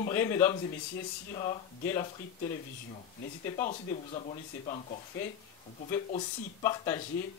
nombreux, mesdames et messieurs, sur Gale Afrique Télévision. N'hésitez pas aussi de vous abonner si ce n'est pas encore fait. Vous pouvez aussi partager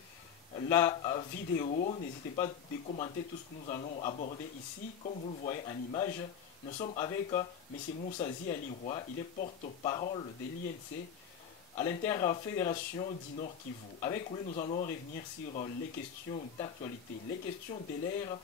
la vidéo. N'hésitez pas de commenter tout ce que nous allons aborder ici. Comme vous le voyez en image, nous sommes avec M. Moussazi Aliroy. Il est porte-parole de l'INC à l'Interfédération du Nord Kivu. Avec lui, nous allons revenir sur les questions d'actualité, les questions de l'ère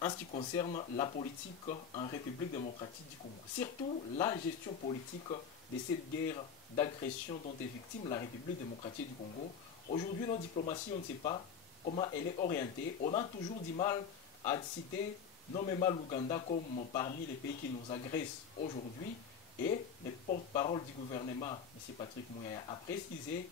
en ce qui concerne la politique en République démocratique du Congo. Surtout la gestion politique de cette guerre d'agression dont est victime la République démocratique du Congo. Aujourd'hui, notre diplomatie, on ne sait pas comment elle est orientée. On a toujours du mal à citer nommément l'Ouganda comme parmi les pays qui nous agressent aujourd'hui. Et le porte-parole du gouvernement, M. Patrick Mouyaya, a précisé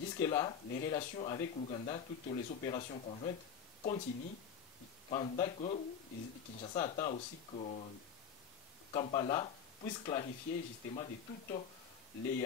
jusque-là les relations avec l'Ouganda, toutes les opérations conjointes continuent pendant que Kinshasa attend aussi que Kampala puisse clarifier justement de toutes les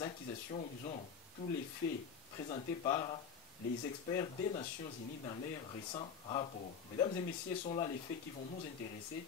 accusations, disons, tous les faits présentés par les experts des Nations Unies dans leurs récents rapports. Mesdames et messieurs, sont là les faits qui vont nous intéresser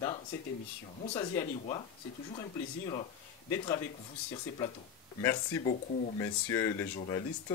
dans cette émission. Moussazi Aliroy, c'est toujours un plaisir d'être avec vous sur ces plateaux. Merci beaucoup, messieurs les journalistes.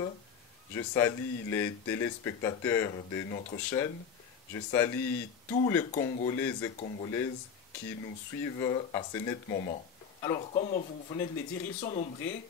Je salue les téléspectateurs de notre chaîne. Je salue tous les Congolais et Congolaises qui nous suivent à ce net moment. Alors, comme vous venez de le dire, ils sont nombreux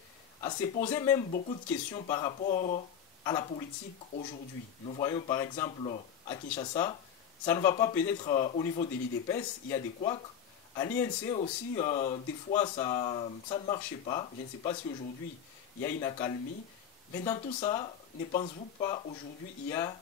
à se poser même beaucoup de questions par rapport à la politique aujourd'hui. Nous voyons par exemple à Kinshasa, ça ne va pas peut-être au niveau de l'IDPS, il y a des couacs. À l'INC aussi, des fois, ça ne marchait pas. Je ne sais pas si aujourd'hui, il y a une accalmie. Mais dans tout ça, ne pensez-vous pas aujourd'hui, il y a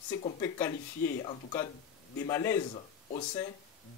ce qu'on peut qualifier, en tout cas, des malaises au sein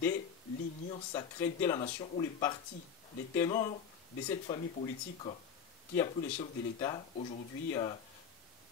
de l'union sacrée de la nation, où les partis, les ténors de cette famille politique qui a pris les chefs de l'État, aujourd'hui,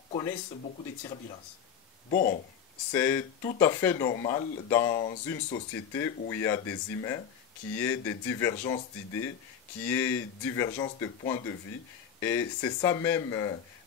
connaissent beaucoup de turbulences. Bon, c'est tout à fait normal dans une société où il y a des humains, qui ait des divergences d'idées, qui ait divergences de points de vue. Et c'est ça même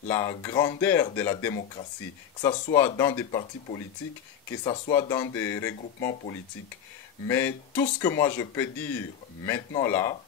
la grandeur de la démocratie, que ce soit dans des partis politiques, que ce soit dans des regroupements politiques. Mais tout ce que moi je peux dire maintenant là,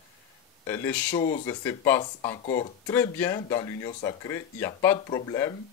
les choses se passent encore très bien dans l'union sacrée, il n'y a pas de problème.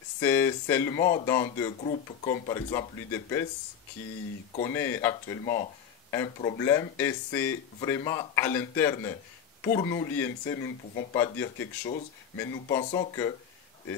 C'est seulement dans des groupes comme par exemple l'UDPS qui connaît actuellement un problème et c'est vraiment à l'interne. Pour nous, l'INC, nous ne pouvons pas dire quelque chose, mais nous pensons que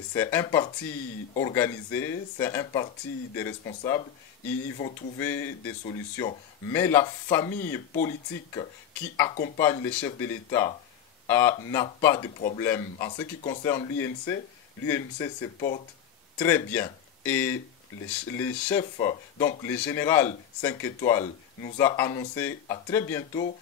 c'est un parti organisé, c'est un parti des responsables, ils vont trouver des solutions. Mais la famille politique qui accompagne les chefs de l'État n'a pas de problème. En ce qui concerne l'UNC se porte très bien. Et les chefs, donc le général 5 étoiles, nous a annoncé à très bientôt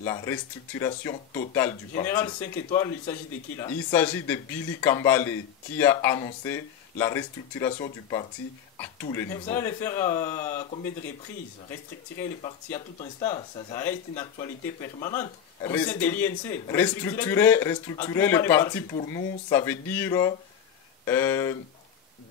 la restructuration totale du parti. Général 5 étoiles, il s'agit de qui là? Il s'agit de Billy Kambale qui a annoncé la restructuration du parti à tous les niveaux. Vous allez le faire à combien de reprises? Restructurer les partis à tout instant, ça reste une actualité permanente au sein de l'INC. Restructurer le parti pour nous, ça veut dire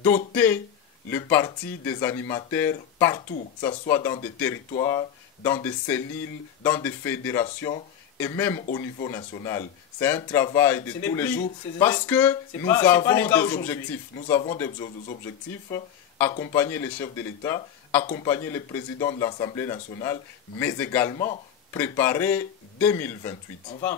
doter le parti des animateurs partout, que ce soit dans des territoires, dans des cellules, dans des fédérations et même au niveau national. C'est un travail de tous les jours parce que nous avons des objectifs. Nous avons des objectifs, accompagner les chefs de l'État, accompagner le président de l'Assemblée nationale, mais également préparer 2028. On va en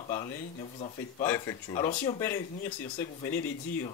parler, ne vous en faites pas. Alors si on peut revenir sur ce que vous venez de dire,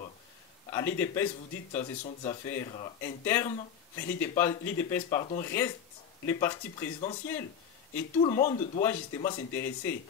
à l'IDPS, vous dites que ce sont des affaires internes, mais l'IDPS reste les partis présidentiels. Et tout le monde doit justement s'intéresser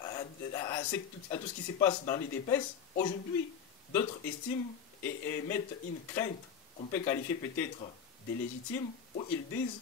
à tout ce qui se passe dans l'IDPS. Aujourd'hui, d'autres estiment et mettent une crainte qu'on peut qualifier peut-être de légitime, où ils disent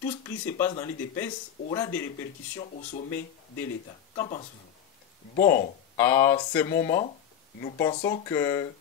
tout ce qui se passe dans l'IDPS aura des répercussions au sommet de l'État. Qu'en pensez-vous? Bon, à ce moment, nous pensons que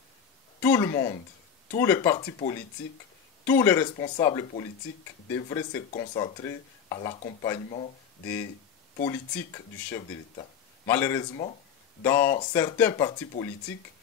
tout le monde, tous les partis politiques, tous les responsables politiques devraient se concentrer à l'accompagnement des politiques du chef de l'État. Malheureusement, dans certains partis politiques,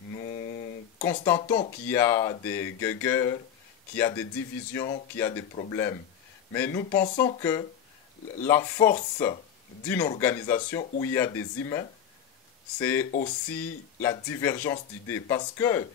nous constatons qu'il y a des guéguerres, qu'il y a des divisions, qu'il y a des problèmes. Mais nous pensons que la force d'une organisation où il y a des humains, c'est aussi la divergence d'idées. Parce que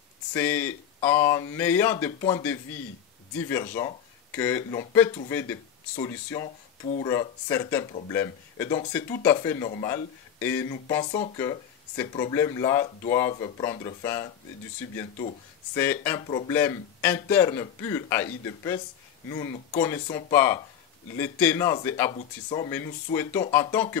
c'est en ayant des points de vue divergents que l'on peut trouver des solutions pour certains problèmes. Et donc c'est tout à fait normal et nous pensons que ces problèmes-là doivent prendre fin d'ici bientôt. C'est un problème interne pur à IDPS. Nous ne connaissons pas les tenants et aboutissants, mais nous souhaitons en tant que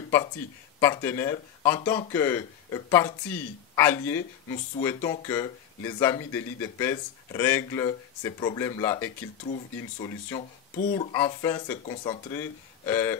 parti partenaire, en tant que parti allié, nous souhaitons que les amis de l'IDPS règlent ces problèmes-là et qu'ils trouvent une solution pour enfin se concentrer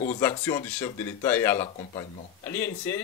aux actions du chef de l'État et à l'accompagnement. À l'INC,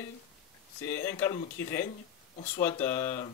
c'est un calme qui règne, ou soit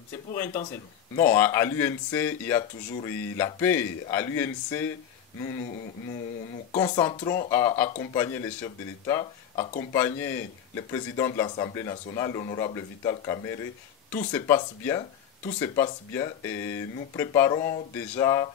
c'est pour un temps seulement? Non, à l'UNC, il y a toujours eu la paix. À l'UNC, nous concentrons à accompagner les chefs de l'État, accompagner le président de l'Assemblée nationale, l'honorable Vital Kamerhe. Tout se passe bien et nous préparons déjà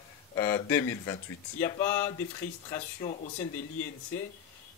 2028. Il n'y a pas de frustration au sein de l'INC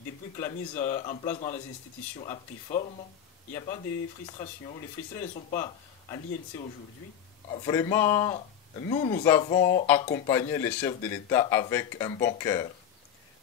depuis que la mise en place dans les institutions a pris forme. Il n'y a pas de frustration. Les frustrés ne sont pas à l'INC aujourd'hui. Vraiment, nous avons accompagné les chefs de l'État avec un bon cœur.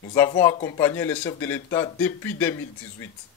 Nous avons accompagné les chefs de l'État depuis 2018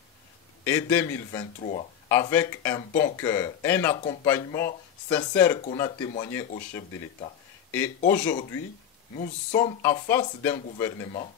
et 2023 avec un bon cœur, un accompagnement sincère qu'on a témoigné aux chefs de l'État. Et aujourd'hui, nous sommes en face d'un gouvernement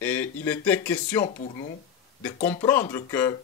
et il était question pour nous de comprendre que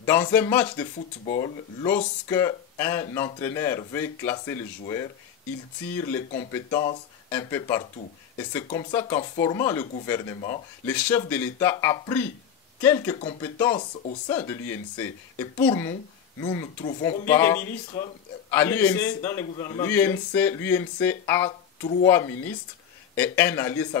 dans un match de football, lorsque un entraîneur veut classer les joueurs, il tire les compétences un peu partout. Et c'est comme ça qu'en formant le gouvernement, le chef de l'État a pris quelques compétences au sein de l'UNC. Et pour nous, nous ne trouvons combien pas... de ministres à l'UNC dans le gouvernement? L'UNC a 3 ministres et un allié, ça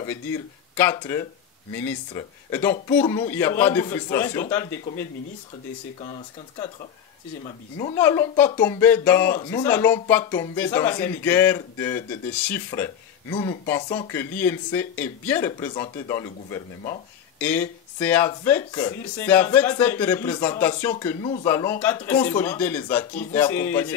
veut dire 4 ministres. Et donc pour nous, il n'y a pas de frustration. Pour un total de combien de ministres? De 54, hein, si je m'abuse. Nous n'allons pas tomber dans, une réalité. guerre de chiffres. Nous pensons que l'INC est bien représenté dans le gouvernement et c'est avec cette représentation que nous allons consolider les acquis et accompagner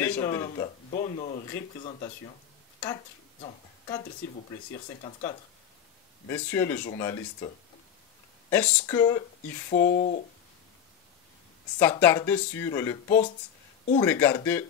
les chefs de l'État. Bonne représentation. 4 s'il vous plaît, sur 54. Messieurs les journalistes, est-ce qu'il faut s'attarder sur le poste ou regarder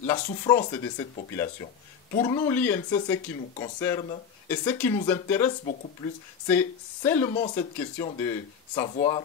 la souffrance de cette population? Pour nous, l'INC, ce qui nous concerne et ce qui nous intéresse beaucoup plus, c'est seulement cette question de savoir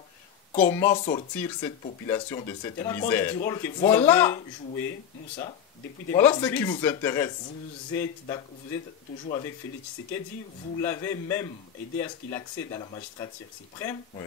comment sortir cette population de cette misère. Du rôle que vous avez joué, Moussa, depuis 2018. Voilà ce qui nous intéresse. Vous êtes toujours avec Félix Tshisekedi. Vous l'avez même aidé à ce qu'il accède à la magistrature suprême. Oui.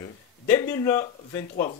2023,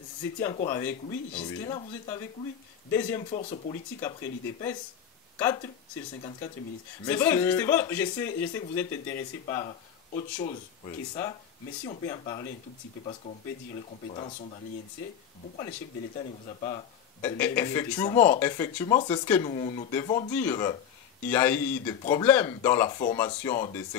vous étiez encore avec lui. Jusque-là, Oui. vous êtes avec lui. Deuxième force politique après l'IDPS. 4 sur 54 ministres. C'est vrai, je sais que vous êtes intéressé par autre chose que ça, mais si on peut en parler un tout petit peu, parce qu'on peut dire les compétences sont dans l'INC, pourquoi le chef de l'État ne vous a pas donné Effectivement, c'est ce que nous devons dire. Il y a eu des problèmes dans la formation de ce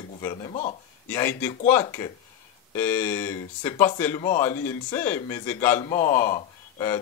gouvernement. Il y a eu des couacs. Et ce n'est pas seulement à l'INC, mais également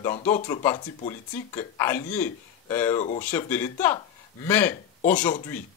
dans d'autres partis politiques alliés au chef de l'État. Mais aujourd'hui,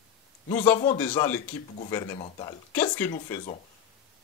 nous avons déjà l'équipe gouvernementale. Qu'est-ce que nous faisons?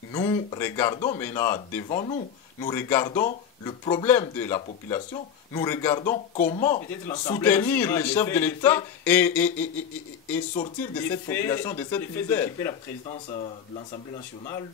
Nous regardons maintenant devant nous. Nous regardons le problème de la population. Nous regardons comment soutenir les chefs de l'État et sortir de cette population, de cette misère. Le fait d'occuper la présidence de l'Assemblée nationale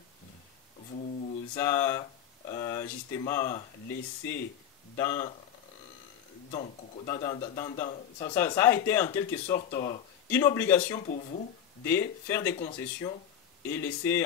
vous a justement laissé dans... ça a été en quelque sorte une obligation pour vous de faire des concessions et laisser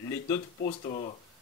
les d'autres postes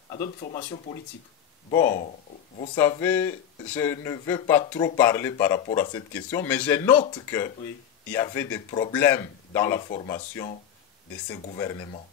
à d'autres formations politiques. Bon, vous savez, je ne veux pas trop parler par rapport à cette question, mais je note qu'il y avait des problèmes dans la formation de ce gouvernement.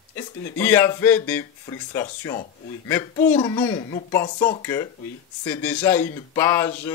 Il y avait des frustrations. Mais pour nous, nous pensons que c'est déjà une page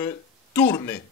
tournée.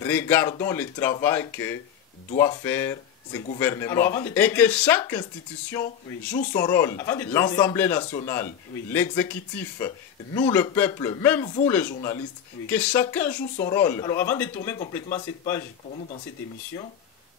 Regardons le travail que doit faire ces gouvernements. Alors, avant de et tourner- que chaque institution joue son rôle. Avant de tourner- L'Assemblée nationale, l'exécutif, nous le peuple, même vous les journalistes, que chacun joue son rôle. Alors avant de tourner complètement cette page pour nous dans cette émission,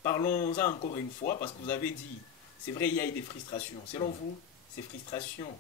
parlons-en encore une fois, parce que vous avez dit, c'est vrai, il y a eu des frustrations. Selon vous, ces frustrations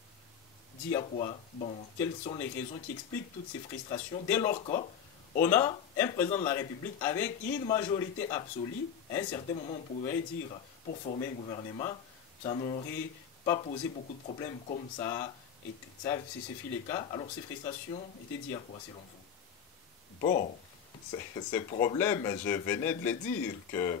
disent à quoi? Bon, quelles sont les raisons qui expliquent toutes ces frustrations dès lors qu'on a un président de la République avec une majorité absolue? À un certain moment, on pourrait dire, pour former un gouvernement, ça n'aurait pas posé beaucoup de problèmes comme ça. Et ça, c'est ce fut le cas. Alors ces frustrations étaient dites à quoi selon vous? Bon, ces problèmes, je venais de le dire, que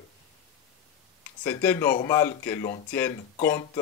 c'était normal que l'on tienne compte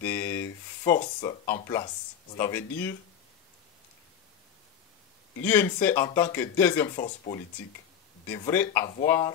des forces en place. Ça veut dire, l'UNC en tant que deuxième force politique devrait avoir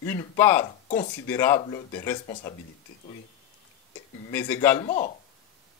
une part considérable de responsabilités. Mais également,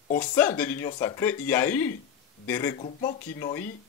au sein de l'Union sacrée, il y a eu des regroupements qui n'ont eu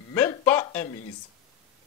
même pas un ministre,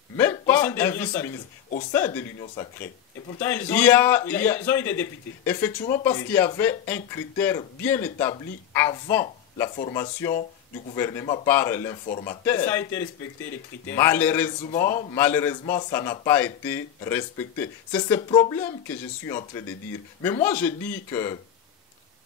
même pas un vice-ministre au sein de l'Union sacrée. Et pourtant, ils ont eu des députés. Effectivement, parce qu'il y avait un critère bien établi avant la formation du gouvernement par l'informateur. Ça a été respecté, les critères. Malheureusement, ça n'a pas été respecté. C'est ce problème que je suis en train de dire. Mais moi, je dis que,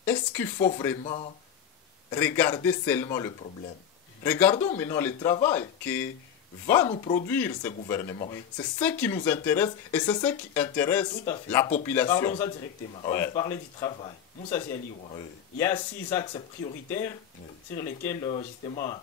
est-ce qu'il faut vraiment regarder seulement le problème? Regardons maintenant le travail que va nous produire ce gouvernement. C'est ce qui nous intéresse et c'est ce qui intéresse la population. Parlons-en directement. On parlait du travail. Moussa Zialiwa. Il y a 6 axes prioritaires sur lesquels, justement,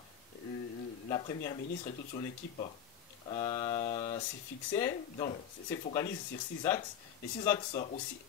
la première ministre et toute son équipe s'est fixée. Donc, se focalise sur 6 axes. Les 6 axes aussi,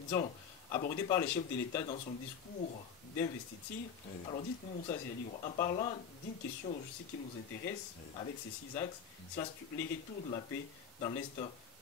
disons, abordés par le chef de l'État dans son discours d'investiture. Alors dites-nous, Moussa Zialiwa, en parlant d'une question aussi qui nous intéresse avec ces 6 axes, c'est les retours de la paix dans l'Est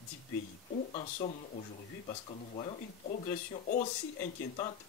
du pays. Où en sommes-nous aujourd'hui? Parce que nous voyons une progression aussi inquiétante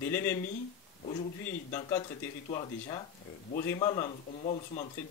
de l'ennemi. Aujourd'hui, dans 4 territoires déjà, Bouremana, au moment où nous sommes en train de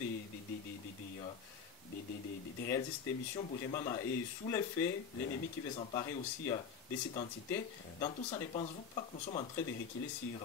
réaliser cette émission, Bouremana est sous l'effet, l'ennemi qui veut s'emparer aussi de cette entité. Dans tout ça, ne pensez-vous pas que nous sommes en train de reculer sur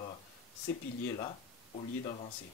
ces piliers-là au lieu d'avancer?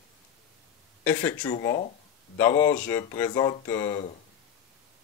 Effectivement. D'abord, je présente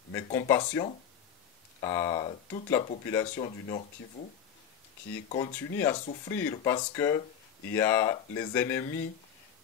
mes compassions à toute la population du Nord Kivu qui continue à souffrir parce que il y a les ennemis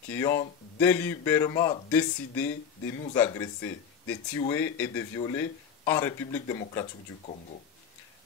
qui ont délibérément décidé de nous agresser, de tuer et de violer en République démocratique du Congo.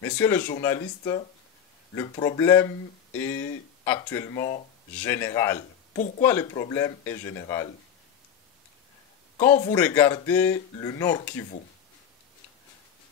Messieurs les journalistes, le problème est actuellement général. Pourquoi le problème est général? Quand vous regardez le Nord Kivu,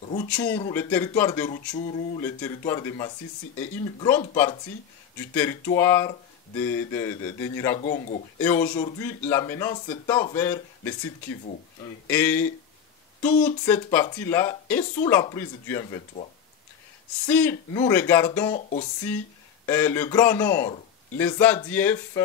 Rutshuru, le territoire de Rutshuru, le territoire de Masisi et une grande partie du territoire de Nyiragongo. Et aujourd'hui, la menace s'étend vers le sud Kivu. Et toute cette partie-là est sous l'emprise du M23. Si nous regardons aussi le Grand Nord, les ADF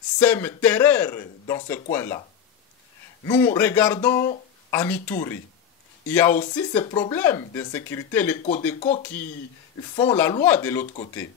sèment terreur dans ce coin-là. Nous regardons en Ituri. Il y a aussi ces problèmes d'insécurité, les Codeco qui font la loi de l'autre côté.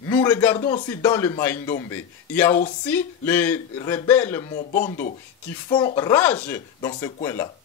Nous regardons aussi dans le Maïndombe. Il y a aussi les rebelles Mobondo qui font rage dans ce coin-là.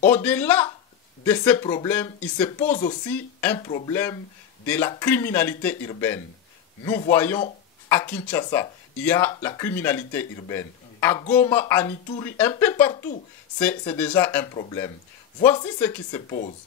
Au-delà de ces problèmes, il se pose aussi un problème de la criminalité urbaine. Nous voyons à Kinshasa, il y a la criminalité urbaine. À Goma, à Ituri, un peu partout, c'est déjà un problème. Voici ce qui se pose.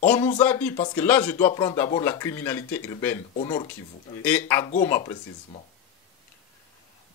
On nous a dit, parce que là je dois prendre d'abord la criminalité urbaine au Nord Kivu, et à Goma précisément.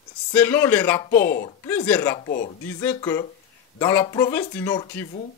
Selon les rapports, plusieurs rapports disaient que dans la province du Nord Kivu,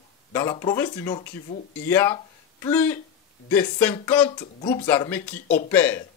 il y a plus de 50 groupes armés qui opèrent.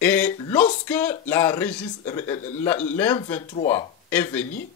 Et lorsque l'M23 est venu,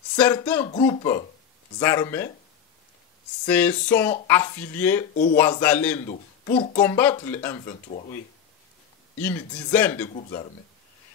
certains groupes armés se sont affiliés au Wazalendo pour combattre le M23. Une dizaine de groupes armés.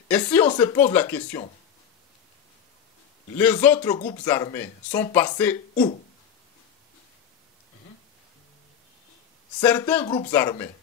Et si on se pose la question, les autres groupes armés sont passés où? certains groupes armés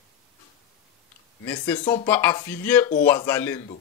ne se sont pas affiliés au Wazalendo.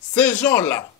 Ces gens-là,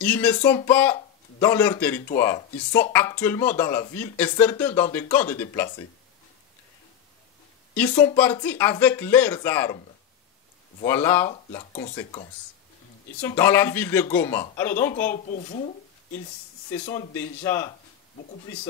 ils ne sont pas dans leur territoire. Ils sont actuellement dans la ville et certains dans des camps de déplacés. Ils sont partis avec leurs armes. Voilà la conséquence. Ils sont dans la ville de Goma. Alors donc, pour vous, ils se sont déjà beaucoup plus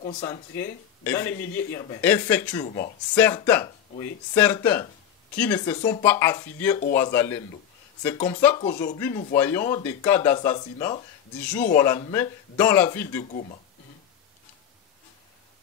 concentrés dans les milieux urbains. Effectivement. Certains, oui. Certains qui ne se sont pas affiliés au Wazalendo. C'est comme ça qu'aujourd'hui, nous voyons des cas d'assassinat du jour au lendemain dans la ville de Goma.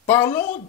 Parlons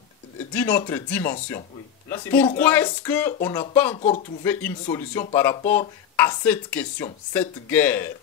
d'une autre dimension. Oui. Là, pourquoi est-ce qu'on n'a pas encore trouvé une solution par rapport à cette question, cette guerre?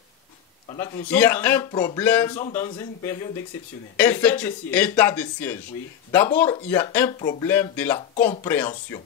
Il y a un problème. Nous sommes dans une période exceptionnelle. État de siège. Oui. D'abord, il y a un problème de la compréhension.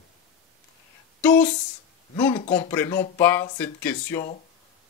Tous, nous ne comprenons pas cette question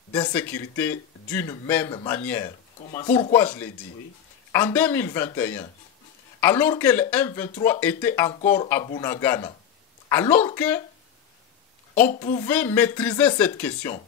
d'insécurité d'une même manière. Pourquoi je l'ai dit? Oui. En 2021, alors que le M23 était encore à Bunagana, alors que on pouvait maîtriser cette question,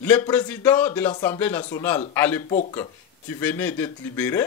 le président de l'Assemblée nationale, à l'époque, qui venait d'être libéré,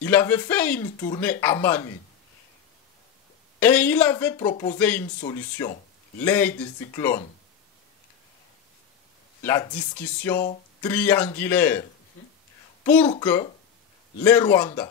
il avait fait une tournée à Mani. Et il avait proposé une solution, l'œil de cyclone. La discussion triangulaire pour que les Rwandais,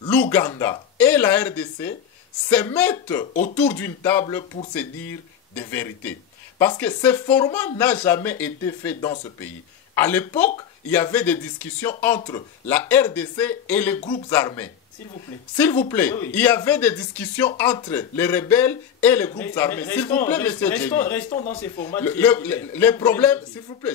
l'Ouganda et la RDC se mettent autour d'une table pour se dire des vérités. Parce que ce format n'a jamais été fait dans ce pays. À l'époque, il y avait des discussions entre la RDC et les groupes armés. S'il vous plaît. S'il vous plaît. Oui, oui. Il y avait des discussions entre les rebelles et les groupes armés. S'il vous plaît, monsieur Jenny. Restons dans ces formats. Les problèmes, s'il vous plaît,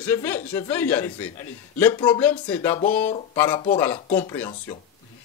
je vais y arriver. Le problème, c'est d'abord par rapport à la compréhension.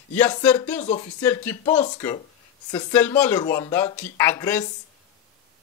Il y a certains officiels qui pensent que c'est seulement le Rwanda qui agresse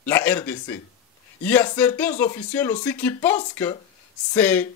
la RDC. Il y a certains officiels aussi qui pensent que c'est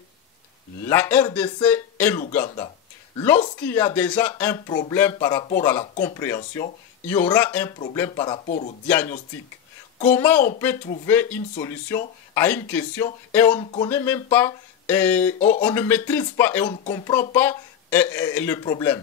la RDC et l'Ouganda. Lorsqu'il y a déjà un problème par rapport à la compréhension, il y aura un problème par rapport au diagnostic. Comment on peut trouver une solution à une question et on ne connaît même pas, on ne maîtrise pas et on ne comprend pas le problème.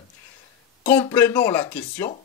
Comprenons la question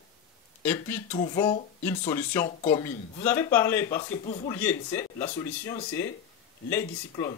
et puis trouvons une solution commune. Vous avez parlé, parce que pour vous, l'INC, la solution c'est l'œil du cyclone.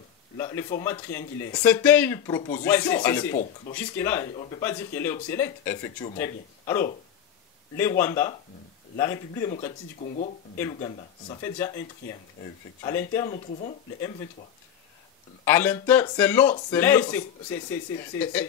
Le format triangulaire. C'était une proposition à l'époque. Bon, jusque-là, on ne peut pas dire qu'elle est obsolète. Effectivement. Très bien. Alors, les Rwanda, la République démocratique du Congo et l'Ouganda, ça fait déjà un triangle. À l'interne, nous trouvons le M23. À l'interne, c'est long.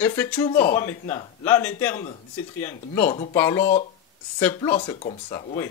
Effectivement. C'est quoi maintenant? Là, à l'interne de ce triangle. Non, nous parlons, ce plan, c'est comme ça. Oui.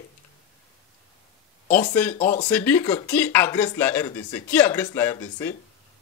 On s'est dit que qui agresse la RDC? Qui agresse la RDC?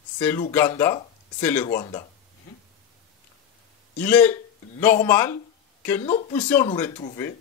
C'est l'Ouganda, c'est le Rwanda. Il est normal que nous puissions nous retrouver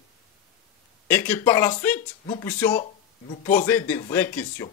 et que par la suite, nous puissions nous poser des vraies questions.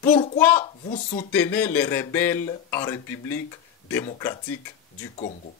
Pourquoi vous soutenez les rebelles en République démocratique du Congo?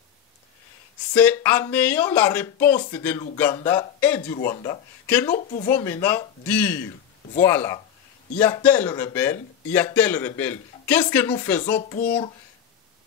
C'est en ayant la réponse de l'Ouganda et du Rwanda que nous pouvons maintenant dire, voilà, il y a tel rebelle, il y a tel rebelle. Qu'est-ce que nous faisons pour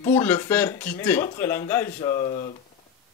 le faire quitter? Mais votre langage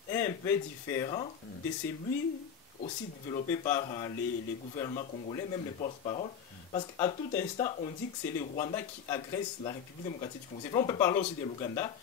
est un peu différent de celui aussi développé par les gouvernements congolais, même les porte-paroles. Parce qu'à tout instant, on dit que c'est les Rwandais qui agressent la République démocratique du Congo. C'est vrai, on peut parler aussi de l'Ouganda.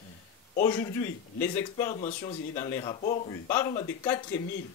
Aujourd'hui, les experts des Nations Unies dans les rapports parlent de 4000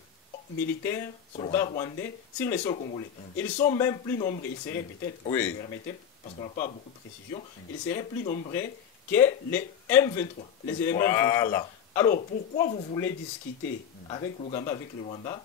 militaires, soldats rwandais sur les sols congolais. Ils sont même plus nombreux. Ils seraient peut-être, vous me permettez, parce qu'on n'a pas beaucoup de précision, ils seraient plus nombreux que les M23, les éléments M23. Alors, pourquoi vous voulez discuter avec l'Ouganda, avec le Rwanda,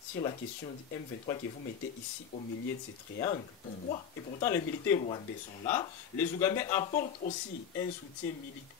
sur la question du M23 que vous mettez ici au milieu de ces triangles? Pourquoi? Et pourtant, les militaires rwandais sont là. Les Ougandais apportent aussi un soutien militaire,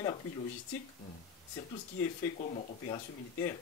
un appui logistique sur tout ce qui est fait comme opération militaire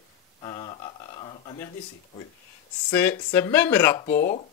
en RDC. Oui. Ce même rapport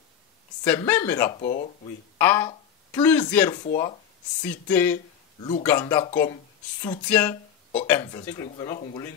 a plusieurs fois cité l'Ouganda comme soutien au M23. C'est que le gouvernement congolais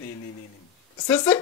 C'est ce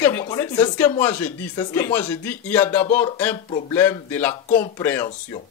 que moi je dis. C'est ce que moi je dis. Il y a d'abord un problème de la compréhension.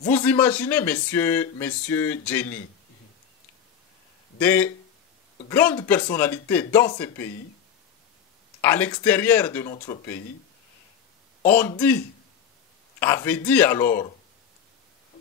Vous imaginez, messieurs Jenny, des grandes personnalités dans ces pays, à l'extérieur de notre pays, avait dit alors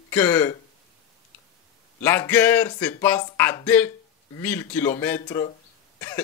que la guerre se passe à 2000 km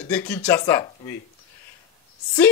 de Kinshasa. Oui. Si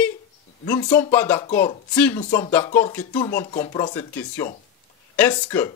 nous ne sommes pas d'accord, si nous sommes d'accord que tout le monde comprend cette question, est-ce que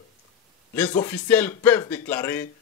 les officiels peuvent déclarer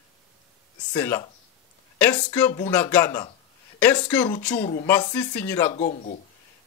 cela? Est-ce que Bunagana, est-ce que Rutshuru, Masisi, Nyiragongo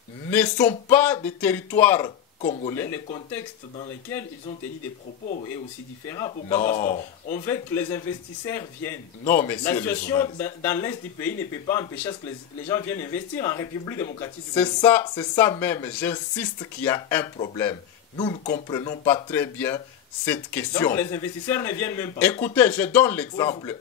ne sont pas des territoires congolais? Le contexte dans lequel ils ont tenu des propos est aussi différent. Pourquoi? Non. Parce qu'on veut que les investisseurs viennent. Non, messieurs. La situation dans l'est du pays ne peut pas empêcher que les gens viennent investir en République démocratique du Congo. C'est ça même. J'insiste qu'il y a un problème. Nous ne comprenons pas très bien cette question. Donc les investisseurs ne viennent même pas. Écoutez, je donne l'exemple.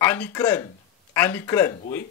En Ukraine, oui.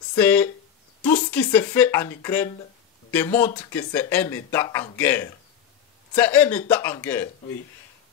C'est tout ce qui se fait en Ukraine démontre que c'est un État en guerre. C'est un État en guerre. Oui.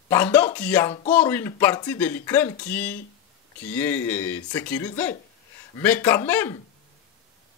Pendant qu'il y a encore une partie de l'Ukraine qui est sécurisée. Mais quand même,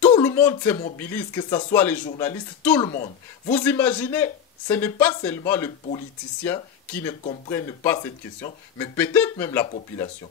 tout le monde se mobilise, que ce soit les journalistes, tout le monde. Vous imaginez, ce n'est pas seulement les politiciens qui ne comprennent pas cette question, mais peut-être même la population.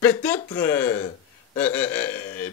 Peut-être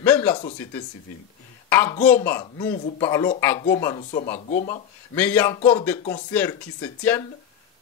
même la société civile. À Goma, nous vous parlons à Goma, nous sommes à Goma, mais il y a encore des concerts qui se tiennent,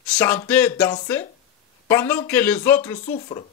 chanter, danser, pendant que les autres souffrent.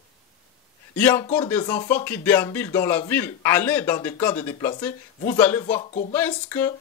Il y a encore des enfants qui déambulent dans la ville, aller dans des camps de déplacés, vous allez voir comment est-ce que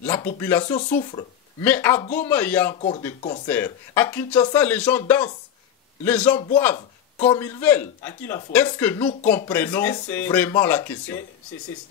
la population souffre. Mais à Goma, il y a encore des concerts. À Kinshasa, les gens dansent, les gens boivent comme ils veulent. À qui la faute? Est-ce que nous comprenons vraiment la question?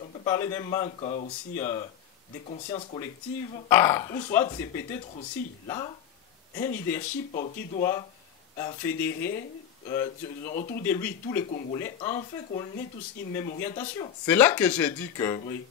On peut parler d'un manque aussi de conscience collective. Ah. Ou soit c'est peut-être aussi là un leadership qui doit fédérer autour de lui tous les Congolais, afin qu'on ait tous une même orientation. C'est là que j'ai dit que oui.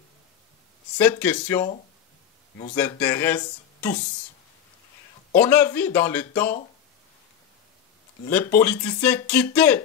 Cette question nous intéresse tous. On a vu dans le temps les politiciens quitter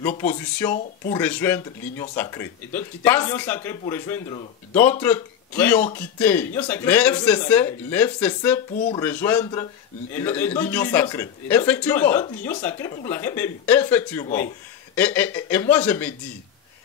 l'opposition pour rejoindre l'Union sacrée. Et d'autres quitter l'Union sacrée pour rejoindre... D'autres qui ont quitté les FCC pour rejoindre l'Union sacrée. Effectivement. D'autres l'Union sacrée pour la rébellion. Effectivement. Oui. Et moi je me dis,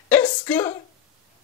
est-ce que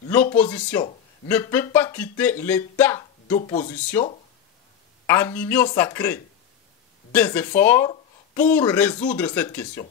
l'opposition ne peut pas quitter l'état d'opposition en union sacrée des efforts pour résoudre cette question?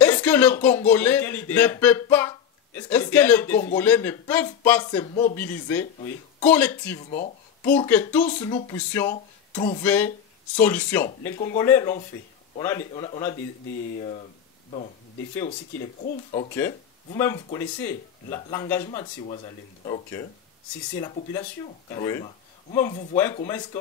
Est-ce que le Congolais ne peut pas, est-ce que les Congolais ne peuvent pas se mobiliser collectivement pour que tous nous puissions trouver solution? Les Congolais l'ont fait. On a des faits aussi qui les prouvent. Ok. Vous-même, vous connaissez l'engagement de ces Wazalendo. Ok. C'est la population, carrément. Oui. Vous-même, vous voyez comment est-ce que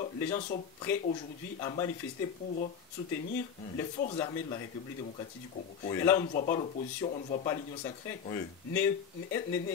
les gens sont prêts aujourd'hui à manifester pour soutenir les forces armées de la République démocratique du Congo. Oui. Et là, on ne voit pas l'opposition, on ne voit pas l'Union sacrée. Oui.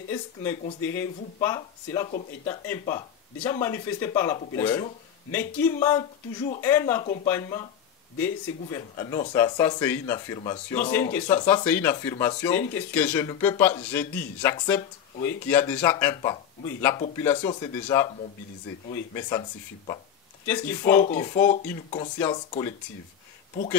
Est-ce que ne considérez-vous pas cela comme étant un pas déjà manifesté par la population, mais qui manque toujours un accompagnement de ces gouvernements? Ah non, ça c'est une affirmation. Non, c'est une question. Ça c'est une affirmation que je ne peux pas... J'ai dit, j'accepte qu'il y a déjà un pas. Oui. La population s'est déjà mobilisée, mais ça ne suffit pas. Qu'est-ce qu'il faut encore? Il faut une conscience collective pour que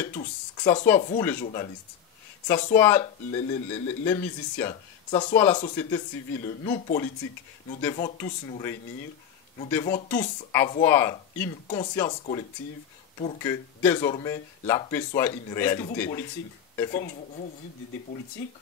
tous, que ce soit vous les journalistes, que ce soit les musiciens, que ce soit la société civile, nous politiques, nous devons tous nous réunir, nous devons tous avoir une conscience collective pour que désormais la paix soit une réalité. Est-ce que vous, politiques, comme vous des politiques,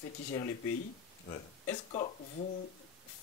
ceux qui gèrent les pays, est-ce que vous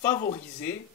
favorisez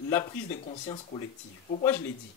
la prise de conscience collective? Pourquoi je l'ai dit?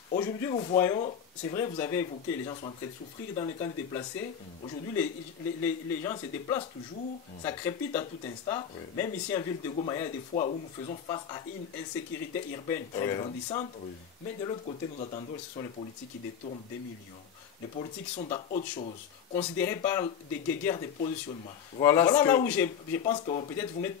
Aujourd'hui, nous voyons, c'est vrai, vous avez évoqué, les gens sont en train de souffrir dans les camps de déplacés. Aujourd'hui, les gens se déplacent toujours, ça crépite à tout instant. Même ici en ville de Goma, il y a des fois où nous faisons face à une insécurité urbaine très grandissante. Mais de l'autre côté, nous attendons, ce sont les politiques qui détournent des millions. Les politiques sont dans autre chose, considérés par des guéguerres de positionnement. Voilà là où je pense que peut-être vous n'êtes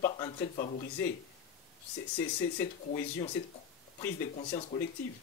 pas en train de favoriser cette cohésion, cette prise de conscience collective.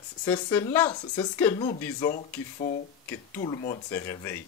C'est ce que nous disons qu'il faut que tout le monde se réveille.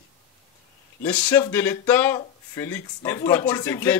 Le chef de l'État, Félix Antoine Tshisekedi,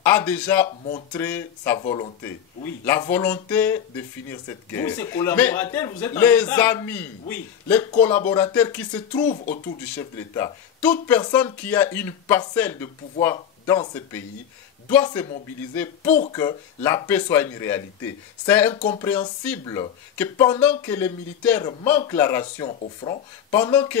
a déjà montré sa volonté. Oui. La volonté de finir cette guerre. Vous, ces collaborateurs, vous êtes les amis, oui, les collaborateurs qui se trouvent autour du chef de l'État, toute personne qui a une parcelle de pouvoir dans ce pays doit se mobiliser pour que la paix soit une réalité. C'est incompréhensible que pendant que les militaires manquent la ration au front, pendant que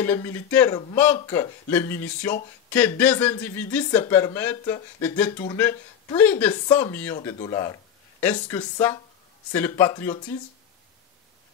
les militaires manquent les munitions, que des individus se permettent de détourner plus de 100 millions de dollars. Est-ce que ça, c'est le patriotisme?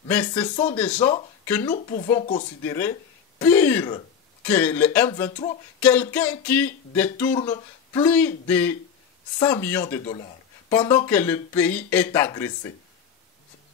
Mais ce sont des gens que nous pouvons considérer pires que le M23, quelqu'un qui détourne plus de 100 millions de dollars pendant que le pays est agressé.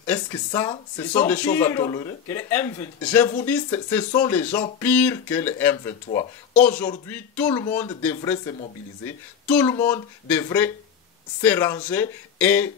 Est-ce que ça, ce sont des choses à tolérer? Que le M23. Je vous dis, ce sont les gens pires que le M23. Aujourd'hui, tout le monde devrait se mobiliser, tout le monde devrait se ranger et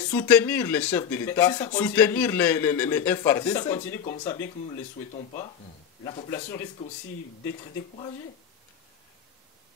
soutenir les chefs de l'État, soutenir les FRDC. Si ça continue comme ça, bien que nous ne le souhaitons pas, la population risque aussi d'être découragée.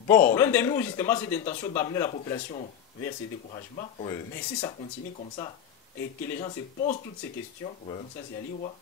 Bon. L'un de nous, justement, c'est l'intention d'amener la population vers ce découragement. Oui. Mais si ça continue comme ça, et que les gens se posent toutes ces questions, comme ça c'est à l'Iwa,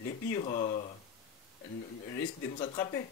les pires risquent de nous attraper.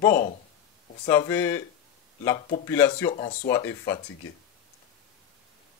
Bon, vous savez, la population en soi est fatiguée.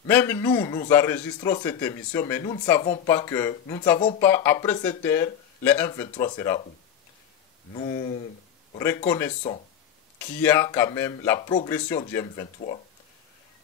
Même nous, nous enregistrons cette émission, mais nous ne savons pas après cette ère, le M23 sera où. Nous reconnaissons qu'il y a quand même la progression du M23.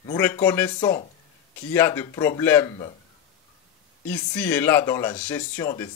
Nous reconnaissons qu'il y a des problèmes ici et là dans la gestion de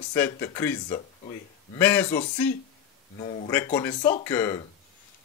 cette crise. Oui. Mais aussi, nous reconnaissons qu'il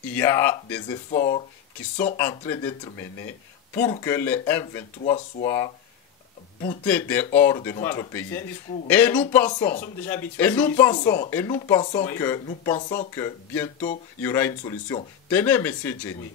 y a des efforts qui sont en train d'être menés pour que le M23 soit bouté dehors de notre pays. Et nous pensons, que bientôt il y aura une solution. Tenez, monsieur Jenny. Oui.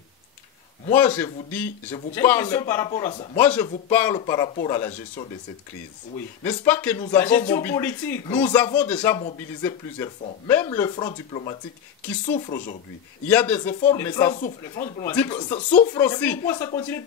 Moi, je vous dis, je vous parle par rapport à ça. Moi, je vous parle par rapport à la gestion de cette crise. Oui. N'est-ce pas que nous avons déjà mobilisé plusieurs fronts. Même le front diplomatique qui souffre aujourd'hui. Il y a des efforts, mais ça souffre. Le front diplomatique souffre aussi. Mais pourquoi ça continue de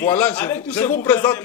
voilà, je vous présente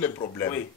les problèmes. Oui.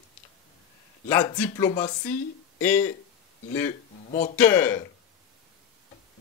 La diplomatie est le moteur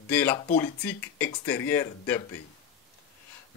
de la politique extérieure d'un pays.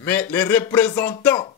Mais les représentants,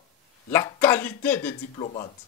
la qualité des diplomates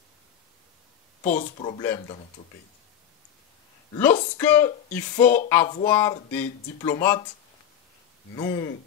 pose problème dans notre pays. Lorsque il faut avoir des diplomates, nous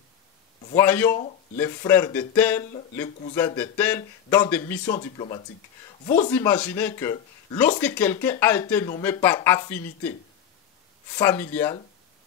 voyons les frères de tel, les cousins de tel dans des missions diplomatiques. Vous imaginez que lorsque quelqu'un a été nommé par affinité familiale,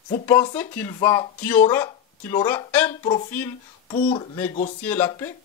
vous pensez qu'il aura un profil pour négocier la paix?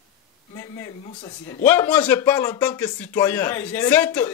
Mais Moussa, ouais, moi je parle en tant que citoyen. Ouais,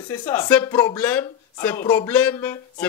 c'est ça. Ces problèmes, on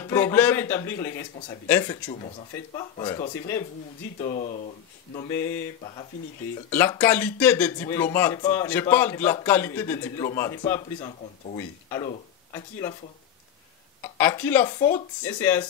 peut établir les responsabilités. Effectivement. Ne vous en faites pas. Parce que c'est vrai, vous dites nommé par affinité. La qualité des diplomates. Je parle de la qualité des diplomates. N'est pas prise en compte. Oui. Alors, à qui la faute? À qui la faute? Et c'est à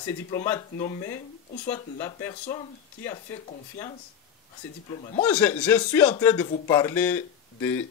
ces diplomates nommés, ou soit la personne qui a fait confiance à ces diplomates. Moi, je suis en train de vous parler de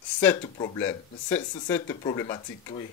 cette problématique. Oui.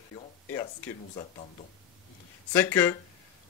Et à ce que nous attendons. C'est que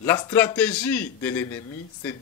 la stratégie de l'ennemi, c'est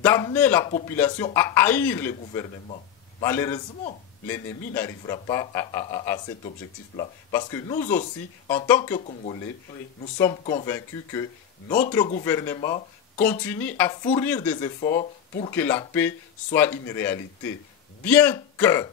d'amener la population à haïr le gouvernement. Malheureusement, l'ennemi n'arrivera pas à cet objectif-là. Parce que nous aussi, en tant que Congolais, nous sommes convaincus que notre gouvernement continue à fournir des efforts pour que la paix soit une réalité. Bien que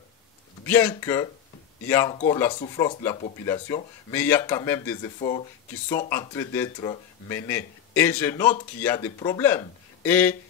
il y a encore la souffrance de la population, mais il y a quand même des efforts qui sont en train d'être menés. Et je note qu'il y a des problèmes. Et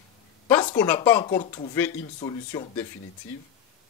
parce qu'on n'a pas encore trouvé une solution définitive,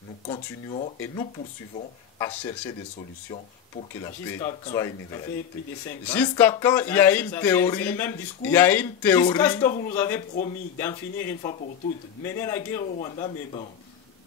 nous continuons et nous poursuivons à chercher des solutions pour que la paix soit une réalité. Jusqu'à quand il y a une théorie, Jusqu'à ce que vous nous avez promis d'en finir une fois pour toutes. Mener la guerre au Rwanda, mais bon,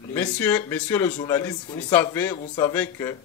Messieurs le journaliste, vous savez que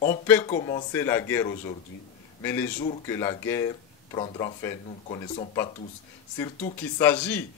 on peut commencer la guerre aujourd'hui, mais les jours que la guerre prendra fin, nous ne connaissons pas tous. Surtout qu'il s'agit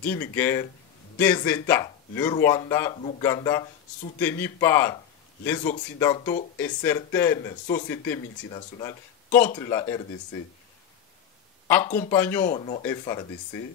d'une guerre des États, le Rwanda, l'Ouganda, soutenus par les Occidentaux et certaines sociétés multinationales contre la RDC. Accompagnons nos FRDC,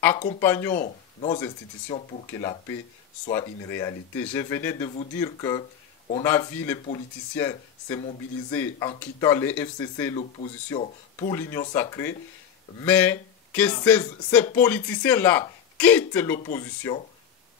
accompagnons nos institutions pour que la paix soit une réalité. Je venais de vous dire que on a vu les politiciens se mobiliser en quittant les FCC et l'opposition pour l'union sacrée, mais que ces politiciens-là quittent l'opposition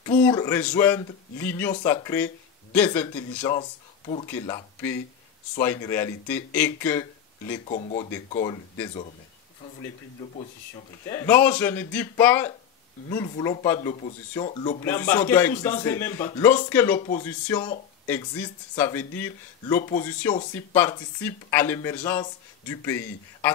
pour rejoindre l'union sacrée des intelligences pour que la paix soit une réalité et que les Congo décollent désormais. Vous ne voulez plus de l'opposition peut-être? Non, je ne dis pas, nous ne voulons pas de l'opposition. L'opposition doit exister. Lorsque l'opposition existe, ça veut dire l'opposition aussi participe à l'émergence du pays. À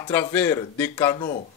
travers des canaux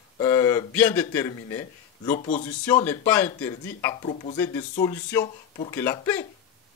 bien déterminés, l'opposition n'est pas interdite à proposer des solutions pour que la paix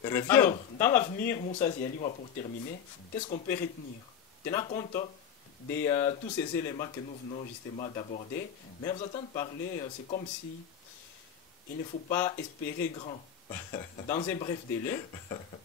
revienne. Alors, dans l'avenir, Moussa Zialiwa, pour terminer, qu'est-ce qu'on peut retenir? Tenant compte de tous ces éléments que nous venons justement d'aborder, mais vous entendre parler, c'est comme si il ne faut pas espérer grand dans un bref délai,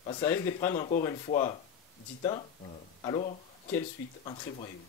parce que ça risque de prendre encore une fois du temps. Alors, quelle suite entrevoyez-vous?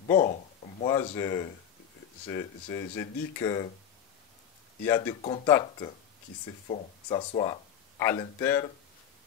Bon, moi, je dis que il y a des contacts qui se font, que ce soit à l'intérieur,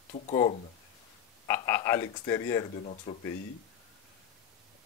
tout comme à l'extérieur de notre pays,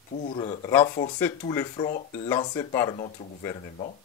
pour renforcer tous les fronts lancés par notre gouvernement.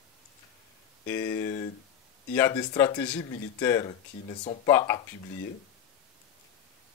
Et il y a des stratégies militaires qui ne sont pas à publier.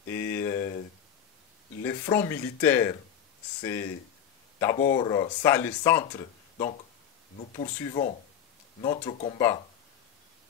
Et les fronts militaires, c'est d'abord ça le centre. Donc, nous poursuivons notre combat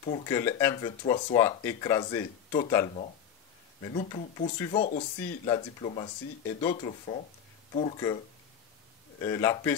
pour que le M23 soit écrasé totalement. Mais nous poursuivons aussi la diplomatie et d'autres fronts pour que la paix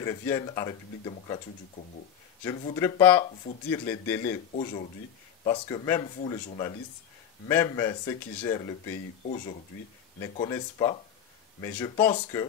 revienne en République démocratique du Congo. Je ne voudrais pas vous dire les délais aujourd'hui, parce que même vous, les journalistes, même ceux qui gèrent le pays aujourd'hui, ne connaissent pas. Mais je pense que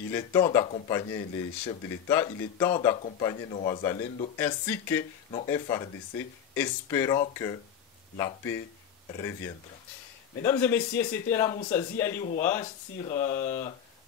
il est temps d'accompagner les chefs de l'État, il est temps d'accompagner nos Wazalendo ainsi que nos FRDC, espérant que la paix reviendra. Mesdames et messieurs, c'était la Moussa Zialiwa sur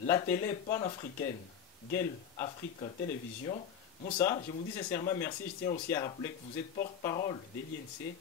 la télé panafricaine, Guel Afrique Télévision. Moussa, je vous dis sincèrement merci. Je tiens aussi à rappeler que vous êtes porte-parole de l'INC,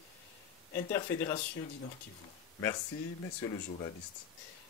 Interfédération du Nord Kivu. Merci, messieurs le journaliste.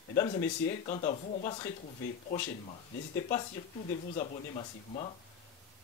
Mesdames et messieurs, quant à vous, on va se retrouver prochainement. N'hésitez pas surtout de vous abonner massivement.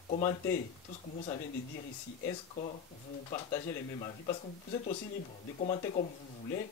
Commentez tout ce que Moussa vient de dire ici. Est-ce que vous partagez les mêmes avis? Parce que vous êtes aussi libre de commenter comme vous voulez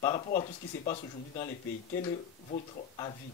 par rapport à tout ce qui se passe aujourd'hui dans les pays. Quel est votre avis?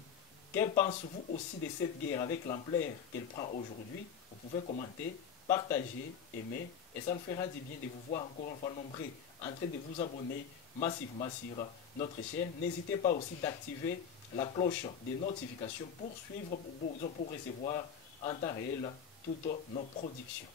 Que pensez-vous aussi de cette guerre avec l'ampleur qu'elle prend aujourd'hui? Vous pouvez commenter, partager, aimer. Et ça nous fera du bien de vous voir encore une fois nombreux en train de vous abonner massivement sur notre chaîne. N'hésitez pas aussi d'activer la cloche des notifications pour suivre, pour recevoir en temps réel toutes nos productions.